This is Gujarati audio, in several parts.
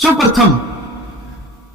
શું પ્રથમ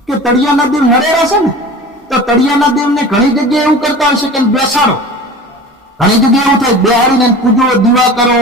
કે તળિયાના દેવ નરેરા છે ને, તો તળિયાના દેવને ઘણી જગ્યાએ એવું કરતા હશે કે બેસાડો. ઘણી જગ્યાએ એવું થાય બેહાડીને પૂજો, દીવા કરો,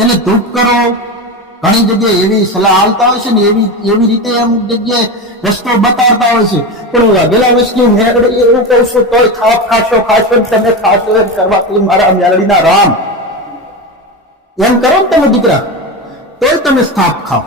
એને ધૂપ કરો. ઘણી જગ્યાએ એવી સલાહ હાલતા હોય છે ને, એવી રીતે અમુક જગ્યાએ રસ્તો બતાવતા હોય છે. પણ વાઘેલા વસ્તી મેળડી એવું કહું છું તોય થાપ ખાશો તમે ખાશો એમ કરવાથી મારા મેળડીના રામ એમ કરો ને તમે દીકરા તોય તમે સ્થાપ ખાઓ.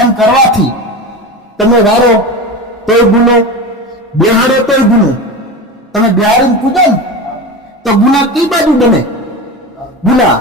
એમ કરવાથી તમે વારો તોય ગુનો, બેહાડો તોય ગુનો. તમે બેહાડીને પૂજો ને તો ગુના કઈ બાજુ બને? ગુના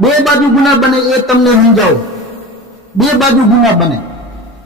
બે બાજુ ગુના બને એ તમને સમજાવું. બે બાજુ ગુના બને.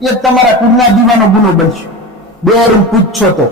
એક તમારા કુળના દીવાનો ગુનો બનશે બેહાડીને પૂછશો તો,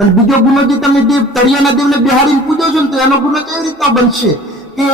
અને બીજો ગુનો જે તમે જે તળિયાના દેવને બેહાડીને પૂજો છો ને તો એનો ગુનો કેવી રીતના બનશે કે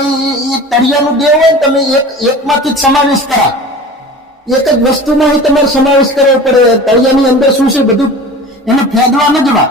એ તળિયાનું દેવ હોય તમે એકમાંથી જ સમાવેશ કરા, એક જ વસ્તુમાં તમારે સમાવેશ કરવો પડે. તળિયાની અંદર શું છે બધું એને ફેદવા ન જવા.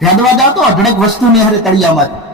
ફેદવા જાવ તો અઢળક વસ્તુ ને હારે તળિયામાંથી